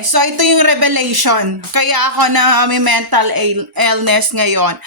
So ito yung revelation. Kaya ako na may mental illness ngayon.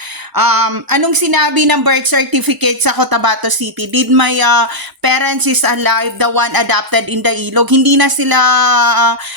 Anong sinabi ng birth certificate sa Cotabato City? Did my parents is alive, the one adopted in the ilog? Hindi na sila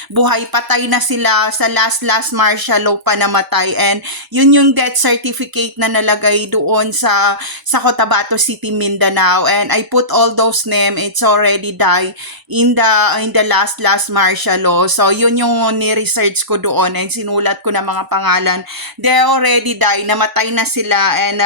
buhay, patay na sila sa last martial law pa namatay. And yun yung death certificate na nalagay doon sa Cotabato City, Mindanao. And I put all those names, it's already died in the last martial law. So yun yung ni-research ko doon and sinulat ko na mga pangalan. They already died, namatay na sila, and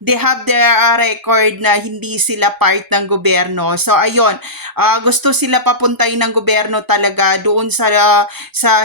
they have their record na hindi sila part ng gobyerno. So ayun, gusto sila papuntahin ng gobyerno talaga doon sa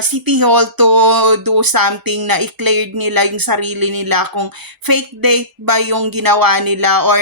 City Hall to do something na i-cleared nila yung sarili nila kung fake date ba yung ginawa nila or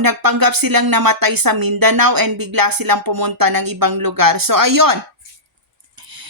nagpanggap silang namatay sa Mindanao and bigla silang pumunta ng ibang lugar. So ayun,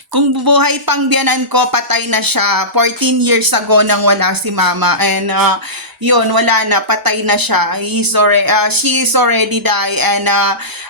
kung buhay pang biyanan ko, patay na siya. 14 years ago nang wala si mama. And yun, wala na, patay na siya. She is already died. And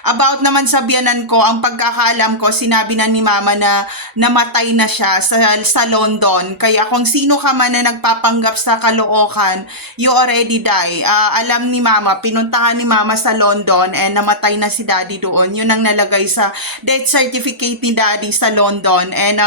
about naman sa biyanan ko, ang pagkakalam ko, sinabi na ni mama na namatay na siya sa London. Kaya kung sino ka man na nagpapanggap sa Caloocan, you already die. Alam ni mama, pinuntahan ni mama sa London and namatay na si daddy doon. Yun ang nalagay sa death certificate ni daddy sa London. And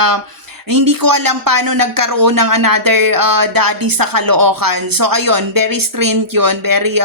hindi ko alam paano nagkaroon ng another daddy sa Caloocan. So ayun, very strange yun, very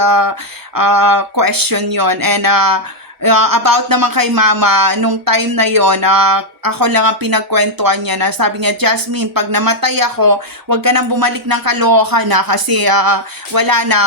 question yun. And about naman kay mama, nung time na yon, ako lang ang pinagkwentuhan niya na sabi niya, Jasmine, pag namatay ako, huwag ka nang bumalik ng Caloocan na kasi wala na,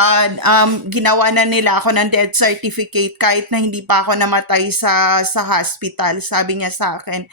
ginawa na nila ako ng death certificate kahit na hindi pa ako namatay sa hospital, sabi niya sa akin.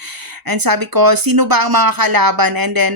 And sabi ko, sino ba ang mga kalaban? And then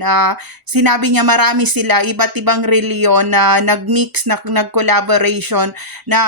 sinabi niya marami sila, iba't ibang reliyon na nag-mix, nag-collaboration na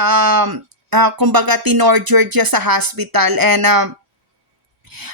kumbaga tinortured siya sa hospital. And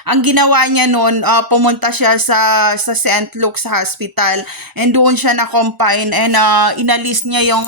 ang ginawa niya noon, pumunta siya sa St. Luke's Hospital and doon siya na-confine and inalis niya yung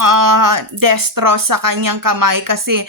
destro sa kanyang kamay kasi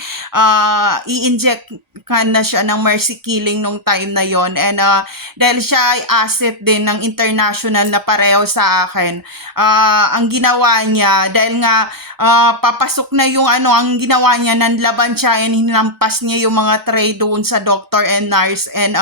i-inject na siya ng mercy killing nung time na yon. And dahil siya ay asset din ng international na pareho sa akin, ang ginawa niya, dahil nga papasok na yung ang ginawa niya, nanlaban siya and hinampas niya yung mga tray doon sa doctor and nurse. And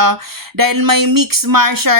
dahil may mixed martial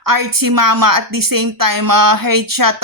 art si mama, at the same time headshot,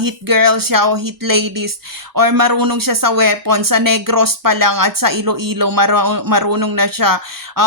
hit girls siya o hit ladies, or marunong siya sa weapon, sa Negros pa lang at sa Iloilo marunong na siya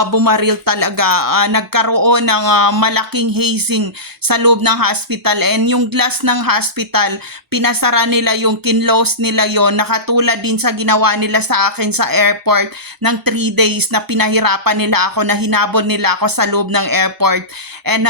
bumaril talaga. Nagkaroon ng malaking hazing sa loob ng hospital, and yung glass ng hospital pinasara nila, yung kinlose nila yon, nakatulad din sa ginawa nila sa akin sa airport ng 3 days na pinahirapan nila ako, na hinabon nila ako sa loob ng airport. And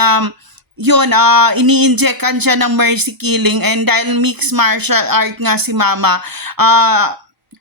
yun, ini-injectan siya ng mercy killing, and dahil mixed martial art nga si mama,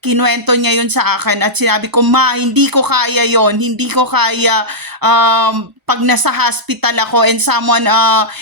kinuwento niya yun sa akin at sinabi ko, ma, hindi ko kaya yon, hindi ko kaya pag nasa hospital ako and someone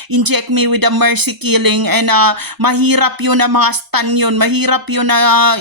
inject me with a mercy killing. And mahirap yun na mga stun yun, mahirap yun na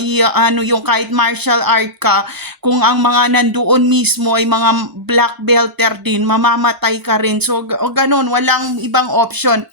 yung kahit martial art ka, kung ang mga nandoon mismo ay mga black belter din, mamamatay ka rin. So ganun, walang ibang option.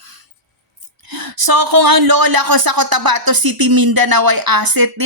So kung ang lola ko sa Cotabato City, Mindanao ay asset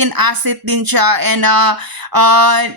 din siya. And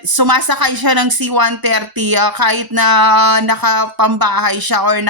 sumasakay siya ng C-130 kahit na nakapambahay siya or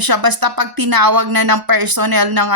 siya, basta pag tinawag na ng personnel ng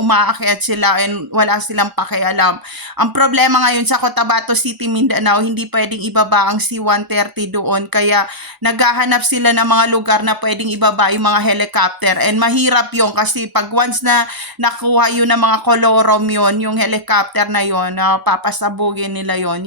umaakyat sila and wala silang pakialam. Ang problema ngayon sa Cotabato City, Mindanao, hindi pwedeng ibaba ang C-130 doon, kaya naghahanap sila ng mga lugar na pwedeng ibaba yung mga helicopter. And mahirap yun kasi pag once na nakuha yun ng mga kolorom yun, yung helicopter na yun, papasabugin nila yun.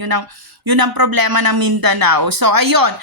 Yun ang problema ng Mindanao. So ayun,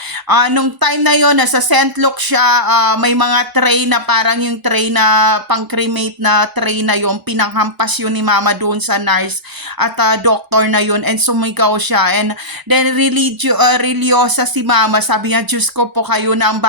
nung time na yun, nasa St. Luke siya, may mga tray na parang yung tray na pang-cremate na tray na yun, pinanghampas yun ni mama doon sa nurse at doctor na yun, and sumigaw siya. And then religyosa si mama, sabi niya, Diyos ko po, kayo na ang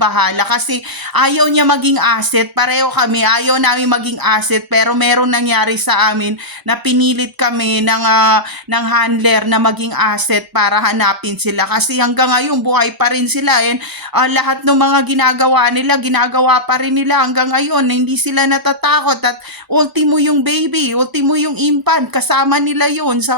bahala, kasi ayaw niya maging asset, pareho kami, ayaw namin maging asset, pero meron nangyari sa amin na pinilit kami ng handler na maging asset. asset para hanapin sila. Kasi hanggang ngayon, buhay pa rin sila. And lahat ng mga ginagawa nila, ginagawa pa rin nila hanggang ngayon. Hindi sila natatakot. At ultimo yung baby, ultimo yung infant, kasama nila yun sa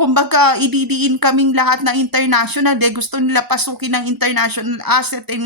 kumbaga, ididiin kaming lahat na international. Gusto nila pasukin ng international asset and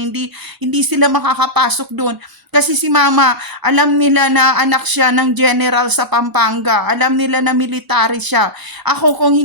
hindi sila makakapasok doon. Kasi si mama, alam nila na anak siya ng general sa Pampanga. Alam nila na military siya. Ako, kung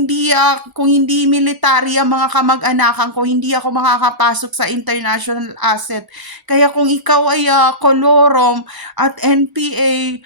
hindi military ang mga kamag-anakan ko, hindi ako makakapasok sa international asset. Kaya kung ikaw ay kolorom at NPA,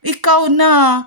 ikaw na.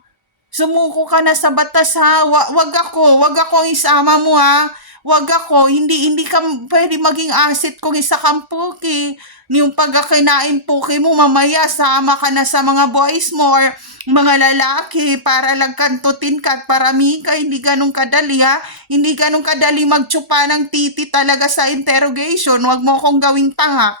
Sumuko ka na sa batas ha. Wag ako isama mo ha. Wag ako, hindi ka pwede maging asset kung isa kang puki. Yung pagkakinain puki mo, mamaya sama ka na sa mga boys mo or mga lalaki para lagkantutin ka at parami ka. Hindi ganun kadali ha. Hindi ganun kadali magtsupa ng titi talaga sa interrogation. Wag mo akong gawing tanga.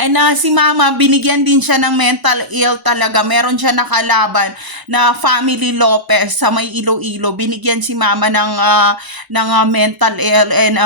And si mama, binigyan din siya ng mental ill talaga. Meron siya nakalaban na Family Lopez sa may Iloilo. Binigyan si mama ng mental ill. And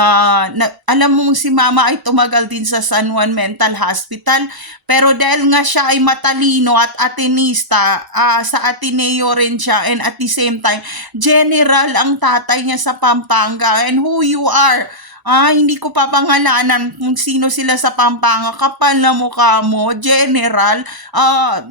alam mo si mama ay tumagal din sa San Juan Mental Hospital. Pero dahil nga siya ay matalino at Atenista, sa Ateneo rin siya. And at the same time, general ang tatay niya sa Pampanga. And who you are? Hindi ko papangalanan kung sino sila sa Pampanga. Kapal na mukha mo, general.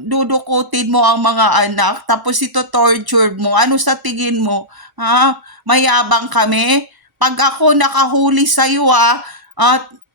Dudukutin mo ang mga anak, tapos ito tortured mo. Ano sa tingin mo? Mayabang kami? Pag ako nakahuli sa'yo,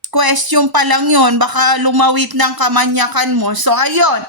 question pa lang yon, baka lumawit ng kamanyakan mo. So, ayun.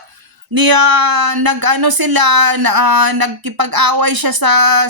Nagkipag-away siya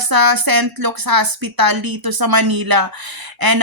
sa St. Luke's Hospital dito sa Manila. And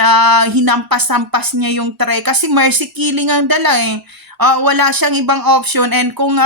hinampas-hampas niya yung tray kasi mercy killing ang dala eh. Wala siyang ibang option, and kung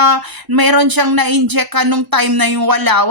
meron siyang na-inject nung time na yung wala.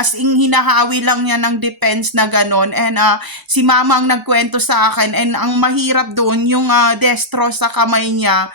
As in, hinahawi lang niya ng defense na ganon. And si mama ang nagkwento sa akin, and ang mahirap doon, yung destro sa kamay niya,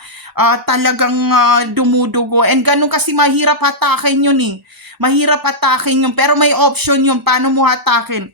talagang dumudugo. And ganun kasi mahirap hatakin yun eh. Mahirap hatakin yun, pero may option yun. Paano mo hatakin?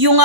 Yung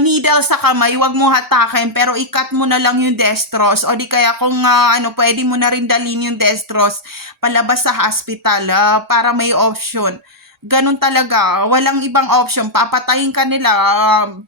needle sa kamay, wag mo hatakin, pero ikat mo na lang yung dextrose. O di kaya kung pwede mo na rin dalhin yung dextrose palabas sa hospital para may option. Ganun talaga, walang ibang option. Papatayin ka nila,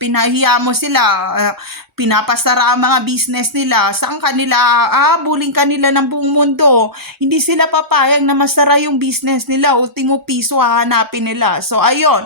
pinahiya mo sila, pinapasara ang mga business nila. Saan kanila, buling kanila ng buong mundo. Hindi sila papayag na masara yung business nila. Ultimo piso hahanapin nila. So, ayun.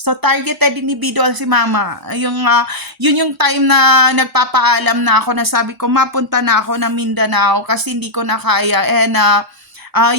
So, targeted individual si mama. Yun yung time na nagpapaalam na ako, na sabi ko, mapunta na ako ng Mindanao kasi hindi ko na kaya. And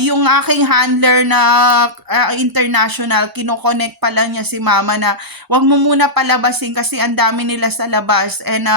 yung aking handler na international, kinoconnect pala niya si mama na wag mo muna palabasin kasi ang dami nila sa labas. And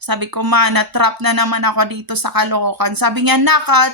sabi ko, na-trap na naman ako dito sa Caloocan. Sabi niya,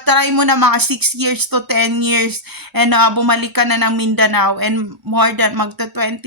try mo na mga 6 years to 10 years and bumalik ka na ng Mindanao. And more than 20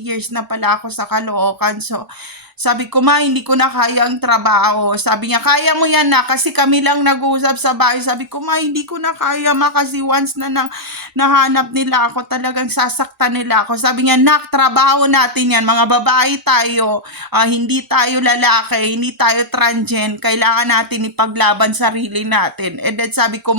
years na pala ako sa Caloocan. So, sabi ko, hindi ko na kaya ang trabaho. Sabi niya, kaya mo yan na, kasi kami lang nag-uusap sa bahay. Sabi ko, hindi ko na kaya kasi once na nahanap nila ako, talagang sasaktan nila ako. Sabi niya, trabaho natin yan. Mga babae tayo, hindi tayo lalaki, hindi tayo transgen. Kailangan natin ipaglaban sarili natin. And then sabi ko,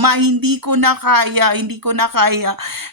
hindi ko na kaya.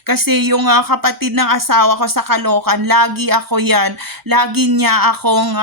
Kasi yung kapatid ng asawa ko sa Caloocan, lagi ako yan. Lagi niya akong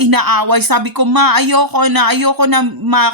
inaaway. Sabi ko, ayoko na,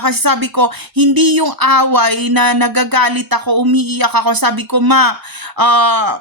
kasi sabi ko, hindi yung away na nagagalit ako, umiiyak ako. Sabi ko,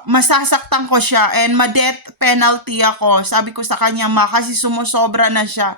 masasaktan ko siya and ma-death penalty ako. Sabi ko sa kanya, kasi sumusobra na siya.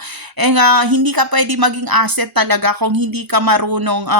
Hindi ka pwede maging asset talaga kung hindi ka marunong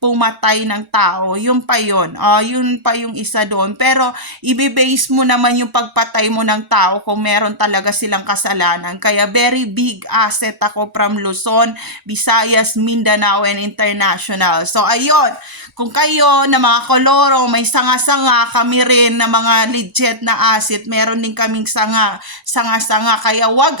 pumatay ng tao. Yun pa yun. Yun pa yung isa doon. Pero, ibe-base mo naman yung pagpatay mo ng tao kung meron talaga silang kasalanan. Kaya, very big asset ako from Luzon, Visayas, Mindanao, and International. So, ayun. kung kayo na mga koloro, may sanga-sanga, kami rin na mga legit na asset, meron din kaming sanga-sanga. Kaya wag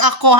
ako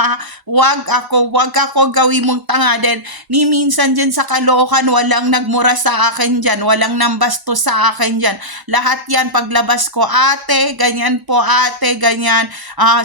gawin mong tanga. Then, ni minsan dyan sa Caloocan, walang nagmura sa akin dyan, walang nambastos sa akin dyan. Lahat yan, paglabas ko, ate, ganyan po ate, ganyan,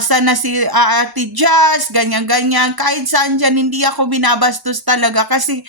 sana si ate Jazz, ganyan, kahit saan dyan, hindi ako binabastos talaga. Kasi,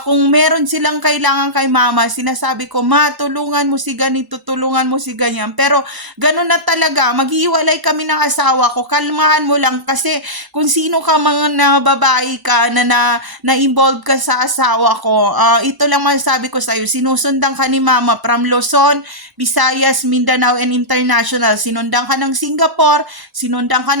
kung meron silang kailangan kay mama, sinasabi ko, ma, tulungan mo si ganito, tulungan mo si ganyan. Pero, ganun na talaga, maghiwalay kami ng asawa ko, kalmahan mo lang kasi kung sino ka mga na babae ka na involved ka sa asawa ko, ito lang masasabi ko sa'yo, sinusundan ka ni mama from Luzon, Visayas, Mindanao, and International. Sinundan ka ng Singapore, sinundan ka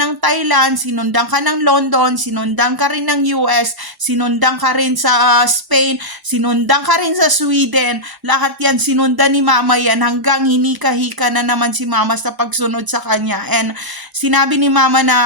ng Thailand, sinundan ka ng London, sinundan ka rin ng US, sinundan ka rin sa Spain, sinundan ka rin sa Sweden. Lahat yan, sinundan ni mama yan hanggang hinika-hika na naman si mama sa pagsunod sa kanya. And sinabi ni mama na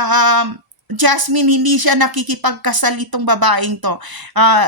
Jasmine, hindi siya nakikipagkasal itong babaeng to.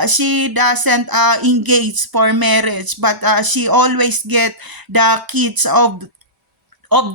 She doesn't engage for marriage, but she always get the kids of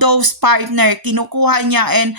those partner, kinukuha niya and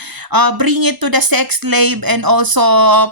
bring it to the sex slave and also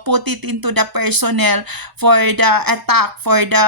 put it into the personnel for the attack, for the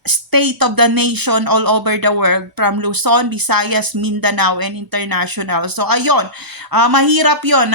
state of the nation all over the world from Luzon, Visayas, Mindanao, and International. So, ayun, mahirap yun.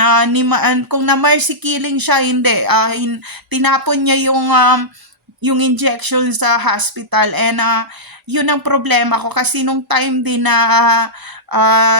Kung na-mercy killing siya, hindi. Tinapon niya yung injection sa hospital and yun ang problema ko kasi nung time din na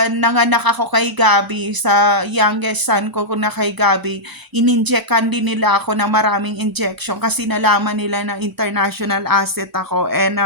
nanganak ako kay Gabi, sa youngest son ko na kay Gabi, ininjectan din nila ako ng maraming injection kasi nalaman nila na international asset ako and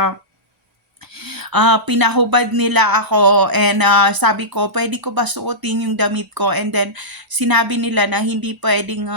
pinahubad nila ako and sabi ko, pwede ko ba suotin yung damit ko? And then, sinabi nila na hindi pwedeng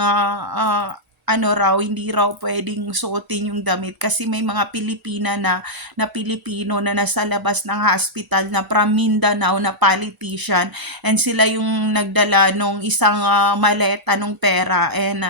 hindi raw pwedeng suotin yung damit kasi may mga Pilipina na Pilipino na nasa labas ng hospital na from Mindanao na politician and sila yung nagdala nung isang maleta nung pera and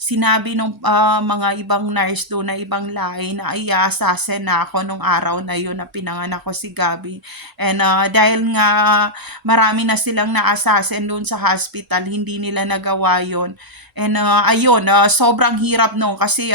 sinabi nung mga ibang nurse doon na ibang lahi na i-assassin na ako nung araw na yun na pinanganak ko si Gabi and dahil nga marami na silang na-assassin doon sa hospital, hindi nila nagawa yun. And ayun, sobrang hirap no kasi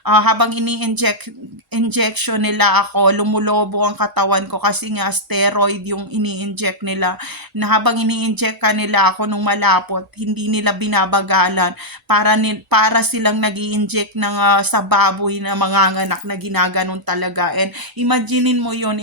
habang injection nila ako, lumulobo ang katawan ko kasi nga steroid yung ini-inject nila. Na habang ini-inject ka nila ako nung malapot, hindi nila binabagalan para silang nag-i-inject ng sa baboy na manganganak na ginaganon talaga. And imaginin mo yun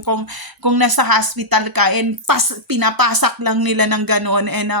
kung nasa hospital ka and pinapasak lang nila ng ganon and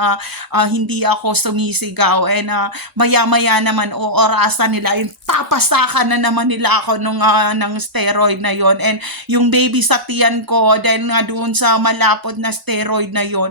hindi ako sumisig and maya-maya naman orasan nila and papasakan na naman nila ako ng steroid na yon and yung baby sa tiyan ko dahil nga doon sa malapot na steroid na yon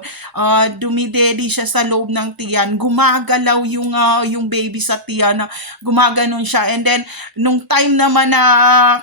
dumidedi siya sa loob ng tiyan, gumagalaw yung baby sa tiyan, gumaganon siya and then nung time naman na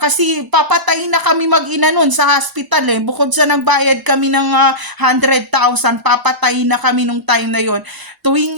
kasi papatayin na kami mag-ina nun sa hospital bukod sa nagbayad kami ng 100,000 papatayin na kami nung time na yon. Tuwing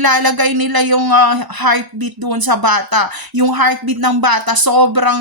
ilalagay nila yung heartbeat doon sa bata, yung heartbeat ng bata sobrang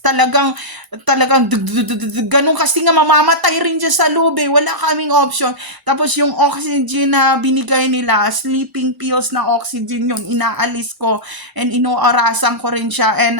talagang ganun kasi nga mamamatay rin dyan sa loob wala kaming option. Tapos yung oxygen na binigay nila, sleeping pills na oxygen yun, inaalis ko and inuorasan ko rin siya and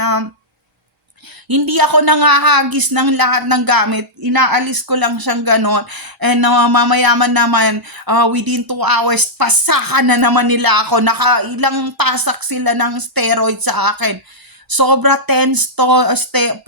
hindi ako nangahagis ng lahat ng gamit. Inaalis ko lang siyang ganon. And mamayaman naman, within 2 hours, pasakan na naman nila ako. Nakailang pasak sila ng steroid sa akin. Sobra tense to, 14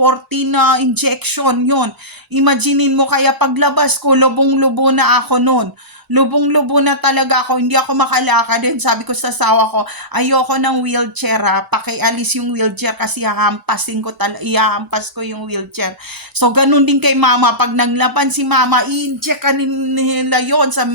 injection yun. Imaginin mo, kaya paglabas ko, lubong-lubo na ako nun. Lubong-lubo na talaga ako, hindi ako makalakad. Then sabi ko sa asawa ko, ayoko ng wheelchair pakialis yung wheelchair kasi ihahampas ko yung wheelchair. So ganun din kay mama, pag naglaban si mama, i-inject nila yun sa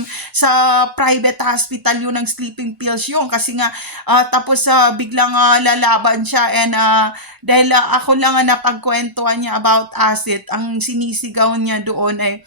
private hospital yun ng sleeping pills yun. Kasi nga, tapos biglang lalaban siya and dahil ako lang napagkwentuhan niya about acid, ang sinisigaw niya doon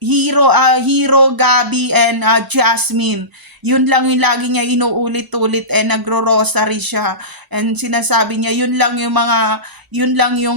Hero, Gabi, and Jasmine. Yun lang yung lagi niya inuulit-ulit, nagro-rosary siya, and sinasabi niya yun lang yung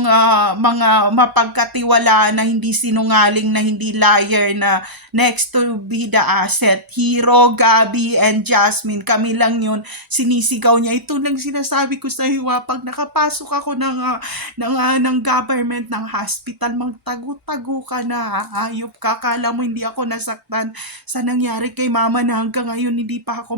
mga mapagkatiwalaan na hindi sinungaling, na hindi liar, na next to be the asset. Hero, Gabby, and Jasmine, kami lang yun. Sinisigaw niya. Ito lang sinasabi ko sa iyo, pag nakapasok ako ng government, ng hospital, magtago-tago ka na, hayop ka. Kala mo hindi ako nasaktan sa nangyari kay mama na hanggang ngayon hindi pa ako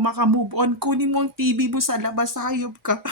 makamove on. Kunin mo ang TV mo sa labas, hayop ka.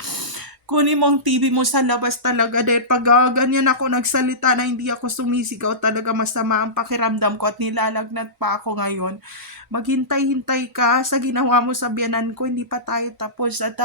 Kunin mo ang TV mo sa labas talaga, dahil pag ganyan ako nagsalita na hindi ako sumisigaw, talaga masama ang pakiramdam ko at nilalagnat pa ako ngayon. Maghintay-hintay ka sa ginawa mo sa biyanan ko, hindi pa tayo tapos. At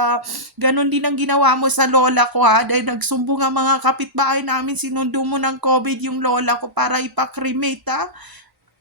ganun din ang ginawa mo sa lola ko, dahil nagsumbong ang mga kapitbahay namin, sinundo mo ng COVID yung lola ko para ipakremate,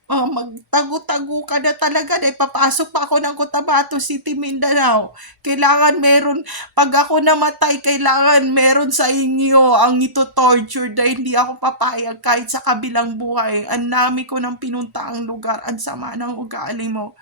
magtago-tago ka na talaga, dahil papasok pa ako ng Cotabato City, Mindanao. Kailangan meron, pag ako namatay, kailangan meron sa inyo ang ito-torture, dahil hindi ako papayag kahit sa kabilang buhay. Ang dami ko ng pinuntaang lugar, ang sama ng ugali mo.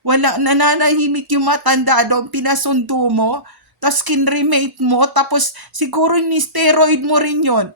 Wala, nananahimik yung matanda doon, pinasundo mo, tapos kinremate mo, tapos siguro ni steroid mo rin yon.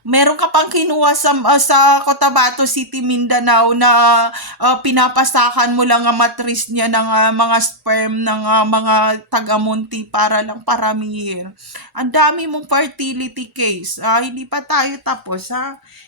Meron ka pang kinuha sa Cotabato City, Mindanao, na pinapasakan mo lang ang matris niya ng mga sperm ng mga taga-Monte para lang paramihin. Ang dami mong fertility case. Hindi pa tayo tapos,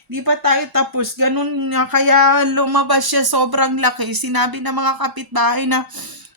Hindi pa tayo tapos. Ganun nga, kaya lumabas siya sobrang laki. Sinabi ng mga kapitbahay na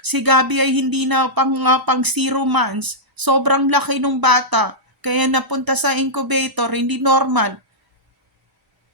si Gabby ay hindi na pang 0 months. Sobrang laki ng bata. Kaya napunta sa incubator, hindi normal.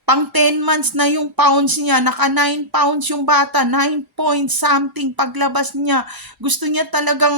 Pang 10 months na yung pounds niya, naka 9 pounds yung bata, 9 point something paglabas niya. Gusto niya talagang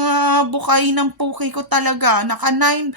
bukayin ng puki ko talaga. Naka 9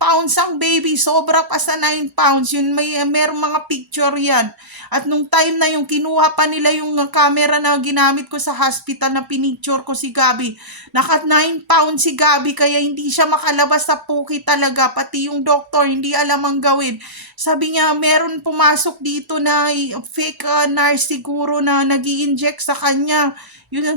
pounds ang baby, sobra pa sa 9 pounds. Yun, merong mga picture yan. At nung time na yung kinuha pa nila yung camera na ginamit ko sa hospital na pinicture ko si Gabby. Naka 9 pounds si Gabby, kaya hindi siya makalabas sa puki talaga. Pati yung doktor, hindi alam ang gawin. Sabi niya, meron pumasok dito na fake nurse siguro na nag-i-inject sa kanya. Yun ang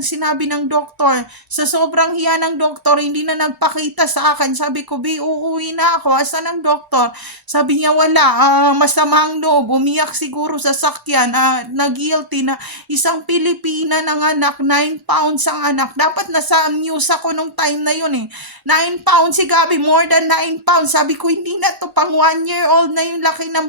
sinabi ng doktor. Sa sobrang hiya ng doktor, hindi na nagpakita sa akin. Sabi ko, uuwi na ako. Asan ang doktor? Sabi niya, wala. Masama ang loob. Umiyak siguro sa sakyan. Na-guilty na isang Pilipina ng anak, 9 pounds ang anak. Dapat nasa news ako nung time na yun 9 pounds si Gabby, more than 9 pounds. Sabi ko, hindi na to, pang 1 year old na yung laki ng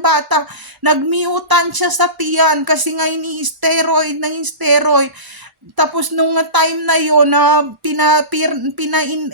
bata. Nagmiutan siya sa tiyan kasi nga ini-steroid. Tapos nung time na yun,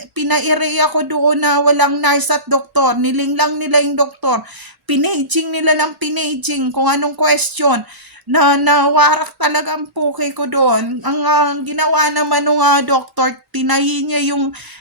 pina-area ko doon na walang nurse at doktor. Nilinglang nila yung doktor. Pinaging nila ng pinaging kung anong question. Nawarak talaga ang puki ko doon. Ang ginawa naman ng doktor, tinahi niya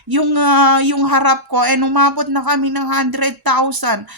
yung harap ko, and umabot na kami ng 100,000.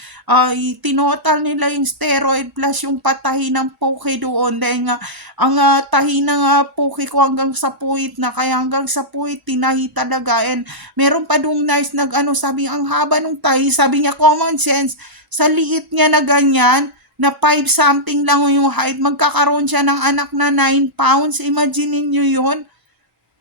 Tinotal nila yung steroid plus yung patahi ng puki doon. Dahil nga, ang tahi ng puki ko hanggang sa puwit na, kaya hanggang sa puwit tinahi talaga. And meron pa doong nurse sabi, ang haba nung tahi, sabi niya, common sense, sa liit niya na ganyan, na 5 something lang yung height, magkakaroon siya ng anak na 9 pounds. Imagine niyo yun.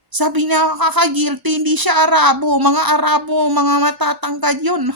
Sabi niya, kakagilty, hindi siya Arabo. Mga Arabo, mga matatangkad yun.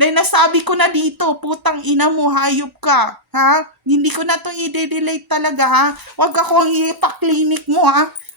Dahil nasabi ko na dito, putang ina mo, hayop ka. Hindi ko na to i-delete talaga, Huwag akong ipa-clinic mo,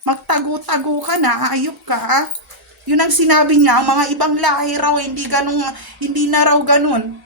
Magtago-tago ka na, hayop ka, Yun ang sinabi niya, ang mga ibang lahi raw, hindi na raw ganun.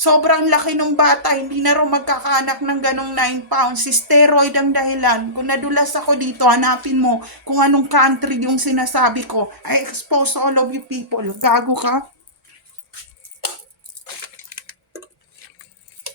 Sobrang laki ng bata, hindi na raw magkakaanak ng ganong 9 pounds. Si steroid ang dahilan. Kung nadulas ako dito, hanapin mo kung anong country yung sinasabi ko. I expose all of you people. Gago ka.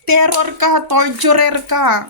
Terror ka, torturer ka.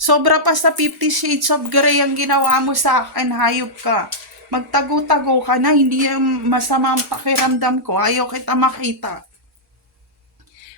Sobra pa sa 50 Shades of Grey ang ginawa mo sa akin, hayop ka. Magtago-tago ka na, hindi masama ang pakiramdam ko. Ayaw kita makita.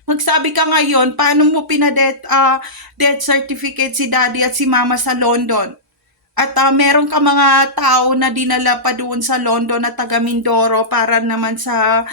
Magsabi ka ngayon, paano mo death certificate si daddy at si mama sa London? At meron ka mga tao na dinala pa doon sa London na taga Mindoro para naman sa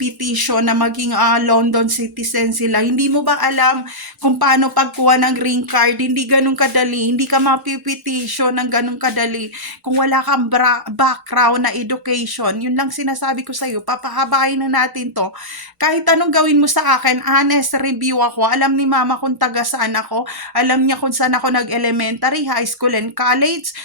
petition na maging London citizen sila. Hindi mo ba alam kung paano pagkuha ng green card? Hindi ganun kadali. Hindi ka mapipetition ng ganun kadali kung wala kang background na education. Yun lang sinasabi ko sa'yo. Papahabain na natin to. Kahit anong gawin mo sa akin, honest review ako. Alam ni mama kung taga saan ako. Alam niya kung saan ako nag-elementary, high school, and college.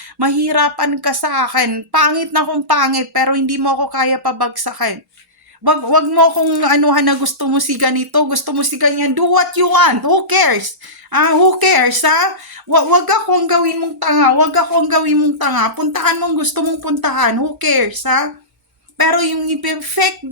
Mahirapan ka sa akin. Pangit na kung pangit, pero hindi mo ako kaya pabagsakin. Wag mo kung anuhan na gusto mo si ganito, gusto mo si ganyan. Do what you want. Who cares? Who cares, ha? Wag akong gawin mong tanga. Wag akong gawin mong tanga. Puntahan mong gusto mong puntahan. Who cares, ha? Pero yung fake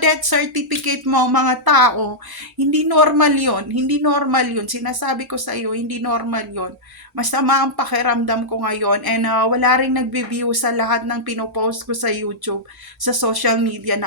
death certificate mo, mga tao, hindi normal yon. Hindi normal yon. Sinasabi ko sa iyo, hindi normal yon. Masama ang pakiramdam ko ngayon, and wala ring nagbe-view sa lahat ng pinopost ko sa YouTube, sa social media.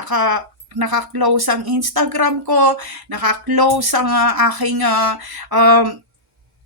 Naka-close ang Instagram ko, naka-close ang aking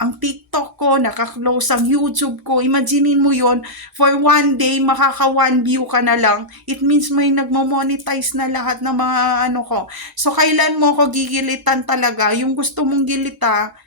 ang TikTok ko, naka-close ang YouTube ko. Imaginin mo yon, for one day, makaka 1 view ka na lang. It means may nagmo-monetize na lahat ng mga ano ko. So, kailan mo ko gigilitan talaga? Yung gusto mong gilita,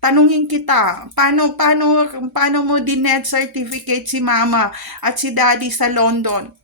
tanungin kita, paano mo din-net certificate si mama at si daddy sa London?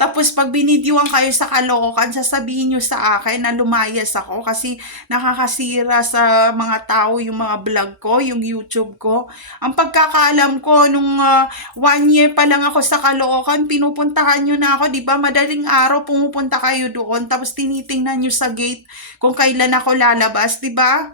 Tapos pag binidyoan kayo sa Caloocan, sasabihin nyo sa akin na lumayas ako kasi nakakasira sa mga tao yung mga vlog ko, yung YouTube ko. Ang pagkakaalam ko, nung 1 year pa lang ako sa Caloocan, pinupuntahan nyo na ako, di ba? Madaling araw pumupunta kayo doon, tapos tinitingnan nyo sa gate kung kailan ako lalabas, di ba?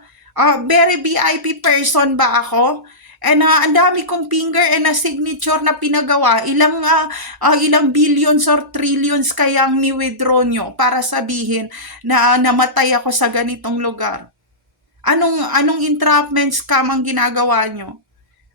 Very VIP person ba ako? And ang dami kong finger and a signature na pinagawa. Ilang billions or trillions kayang ni-withdraw nyo para sabihin na namatay ako sa ganitong lugar. Anong entrapment scam ang ginagawa nyo?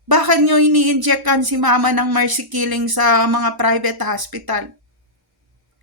Bakit nyo ini-injectan si mama ng mercy killing sa mga private hospital?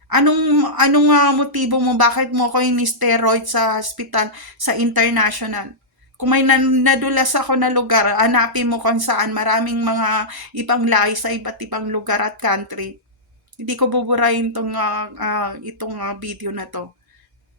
Anong motibo mo? Bakit mo ko ini-steroid sa hospital, sa international? Kung may nadulas ako na lugar, hanapin mo kung saan. Maraming mga ibang lahi sa iba't ibang lugar at country. Hindi ko buburahin itong video na to.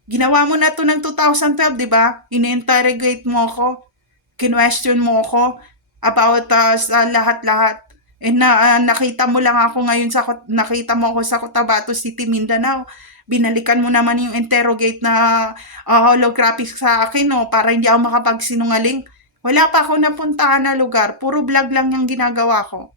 Ginawa mo na to ng 2012, di ba? In-interrogate mo ako. Kinwestiyon mo ako about sa lahat-lahat. And nakita mo lang ako ngayon nakita mo ako sa Cotabato City, Mindanao. Binalikan mo naman yung interrogate na holographic sa akin, no, para hindi ako makapagsinungaling. Wala pa ako napuntahan na lugar. Puro vlog lang yung ginagawa ko.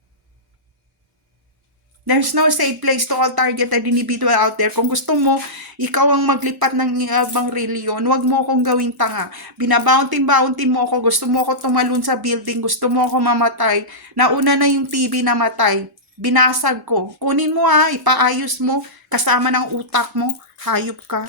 There's no safe place to all targeted individual out there. Kung gusto mo, ikaw ang maglipat ng ibang reliyon, huwag mo akong gawing tanga. Binabounty mo ako, gusto mo ako tumalun sa building, gusto mo ako mamatay. Nauna na yung TV namatay. Binasag ko. Kunin mo ipaayos mo, kasama ng utak mo, hayop ka.